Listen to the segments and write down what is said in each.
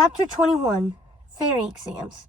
Chapter 21, Fairy Exams.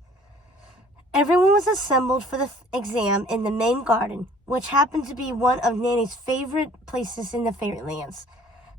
Everyone was assembled for the exam in the main garden, which happened to be one of Nanny's favorite places in the Fairylands.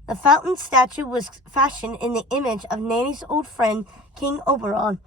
The fountain statue was fashioned in the image of Nanny's old friend, King Oberon,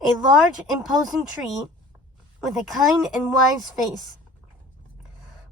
a large, imposing tree with a kind and wise face.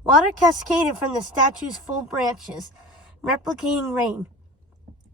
Water cascaded from the statue's full branches, replicating rain.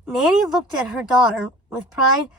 Nanny looked at her daughter with pride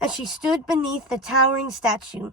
as she stood beneath the towering statue,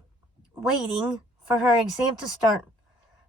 waiting for her exam to start.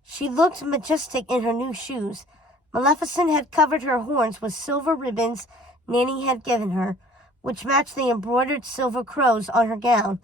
She looked majestic in her new shoes. Maleficent had covered her horns with silver ribbons Nanny had given her, which matched the embroidered silver crows on her gown.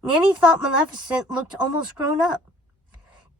Nanny thought Maleficent looked almost grown up.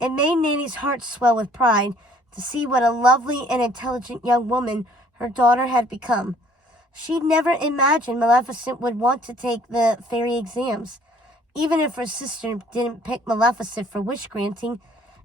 It made Nanny's heart swell with pride to see what a lovely and intelligent young woman her daughter had become. She'd never imagined Maleficent would want to take the fairy exams. Even if her sister didn't pick Maleficent for wish granting,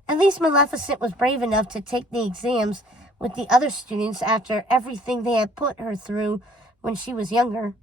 at least Maleficent was brave enough to take the exams with the other students after everything they had put her through when she was younger.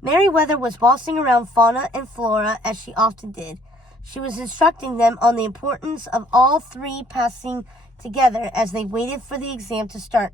Merryweather was bossing around Fauna and Flora as she often did. She was instructing them on the importance of all three passing together as they waited for the exam to start.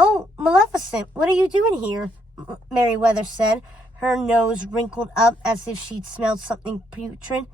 "Oh, Maleficent, what are you doing here?" Merryweather said, her nose wrinkled up as if she'd smelled something putrid.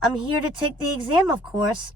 "I'm here to take the exam, of course,"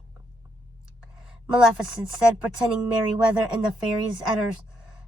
Maleficent said, pretending Merryweather and the fairies at her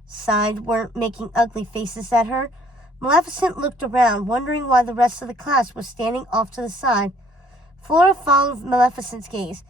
side weren't making ugly faces at her. Maleficent looked around, wondering why the rest of the class was standing off to the side. Flora followed Maleficent's gaze.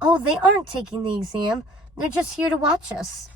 "Oh, they aren't taking the exam. They're just here to watch us."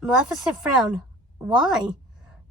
Maleficent frowned. "Why?"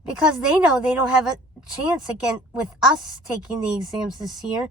"Because they know they don't have a chance again with us taking the exams this year,"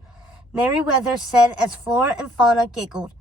Merryweather said as Flora and Fauna giggled.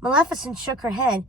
Maleficent shook her head.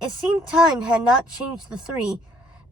It seemed time had not changed the three.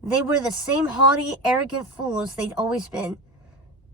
They were the same haughty, arrogant fools they'd always been.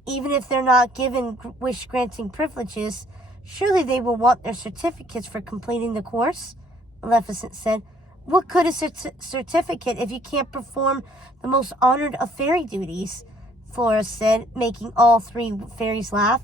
Even if they're not given wish-granting privileges, surely they will want their certificates for completing the course, Maleficent said. "What good is a certificate if you can't perform the most honored of fairy duties?" Flora said, making all three fairies laugh.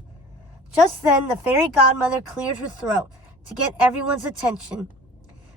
Just then, the fairy godmother cleared her throat to get everyone's attention.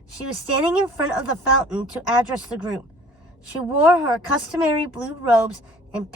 She was standing in front of the fountain to address the group. She wore her customary blue robes and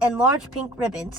large pink ribbon.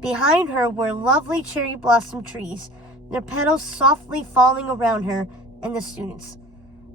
Behind her were lovely cherry blossom trees, their petals softly falling around her and the students.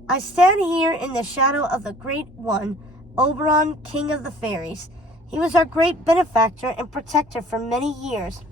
"I stand here in the shadow of the Great One, Oberon, King of the Fairies. He was our great benefactor and protector for many years,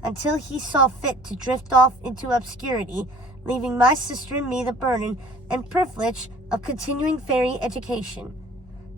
until he saw fit to drift off into obscurity, leaving my sister and me the burden and privilege of continuing fairy education."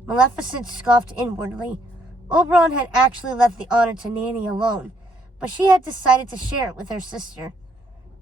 Maleficent scoffed inwardly. Oberon had actually left the honor to Nanny alone, but she had decided to share it with her sister.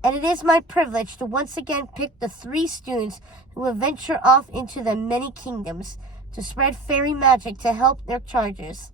"And it is my privilege to once again pick the three students who will venture off into the many kingdoms to spread fairy magic to help their charges.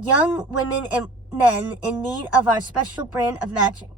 Young women and men in need of our special brand of magic.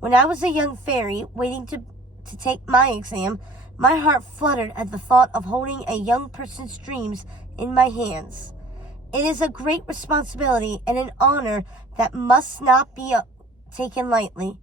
When I was a young fairy waiting to take my exam, my heart fluttered at the thought of holding a young person's dreams in my hands. It is a great responsibility and an honor that must not be taken lightly.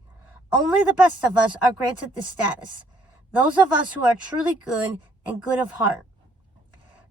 Only the best of us are granted this status, those of us who are truly good and good of heart."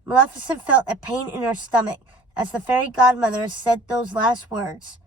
Maleficent felt a pain in her stomach as the fairy godmother said those last words,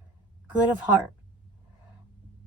"good of heart."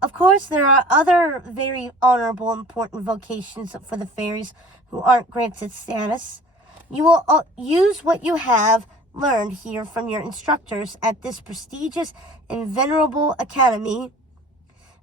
Of course, there are other very honorable, important vocations for the fairies who aren't granted status. You will use what you have learned here from your instructors at this prestigious and venerable academy,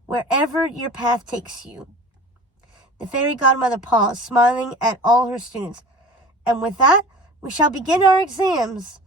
wherever your path takes you. The fairy godmother paused, smiling at all her students. "And with that, we shall begin our exams.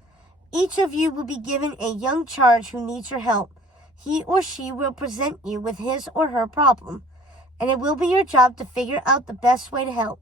Each of you will be given a young charge who needs your help. He or she will present you with his or her problem, and it will be your job to figure out the best way to help.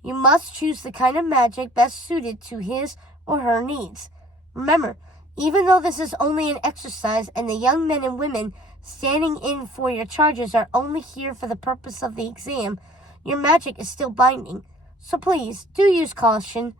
You must choose the kind of magic best suited to his or her needs. Remember, even though this is only an exercise and the young men and women standing in for your charges are only here for the purpose of the exam, your magic is still binding. So please, do use caution.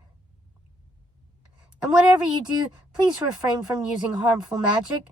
And whatever you do, please refrain from using harmful magic."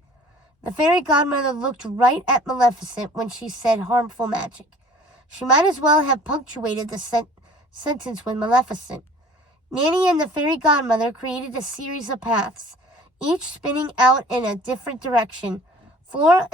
The fairy godmother looked right at Maleficent when she said harmful magic. She might as well have punctuated the sentence with Maleficent. Nanny and the fairy godmother created a series of paths, each spinning out in a different direction. Fauna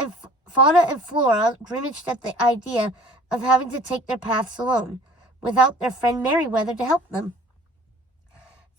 and Flora grimaced at the idea of having to take their paths alone, without their friend Merryweather to help them.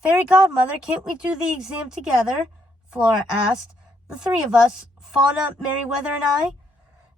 "Fairy godmother, can't we do the exam together?" Flora asked. "The three of us, Fauna, Merryweather, and I?"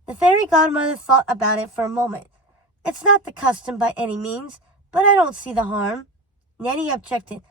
The fairy godmother thought about it for a moment. "It's not the custom by any means, but I don't see the harm." Nanny objected.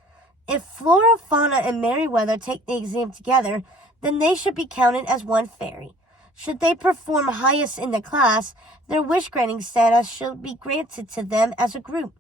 "If Flora, Fauna, and Merryweather take the exam together, then they should be counted as one fairy. Should they perform highest in the class, their wish-granting status should be granted to them as a group.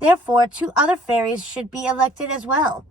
Therefore, 2 other fairies should be elected as well."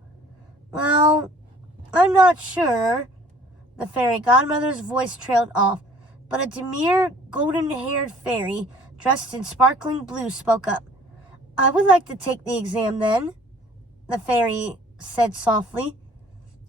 "Well, I'm not sure." The fairy godmother's voice trailed off, but a demure, golden-haired fairy dressed in sparkling blue spoke up. "I would like to take the exam then," the fairy said softly.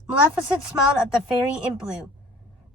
Maleficent smiled at the fairy in blue.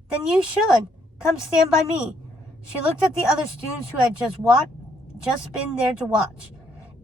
"Then you should. Come stand by me." She looked at the other students who had just been there to watch.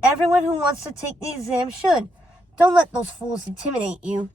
"Everyone who wants to take the exam should. Don't let those fools intimidate you."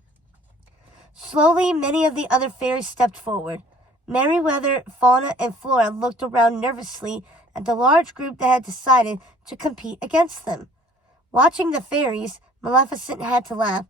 Slowly, many of the other fairies stepped forward. Merryweather, Fauna, and Flora looked around nervously at the large group that had decided to compete against them. Watching the fairies, Maleficent had to laugh.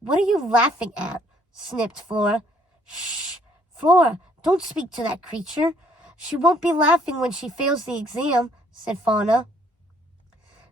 "What are you laughing at?" snipped Flora. "Shh! Flora, don't speak to that creature. She won't be laughing when she fails the exam," said Fauna.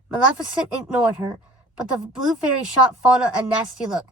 Maleficent ignored her, but the blue fairy shot Fauna a nasty look.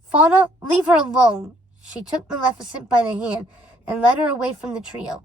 "Fauna, leave her alone." She took Maleficent by the hand and led her away from the trio.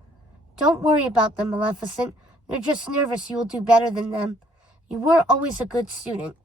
"Don't worry about them, Maleficent. They're just nervous you will do better than them. You were always a good student."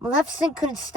Maleficent couldn't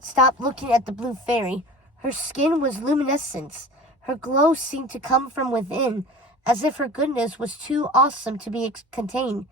stop looking at the blue fairy. Her skin was luminescent. Her glow seemed to come from within, as if her goodness was too awesome to be contained.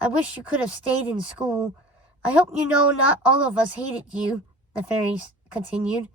"I wish you could have stayed in school. I hope you know not all of us hated you," the fairy continued.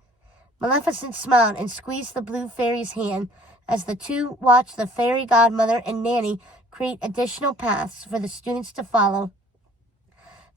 Maleficent smiled and squeezed the blue fairy's hand as the two watched the fairy godmother and Nanny create additional paths for the students to follow.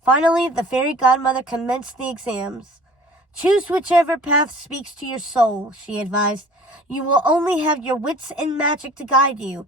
Finally, the fairy godmother commenced the exams. "Choose whichever path speaks to your soul," she advised. "You will only have your wits and magic to guide you.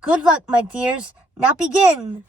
Good luck, my dears. Now begin!"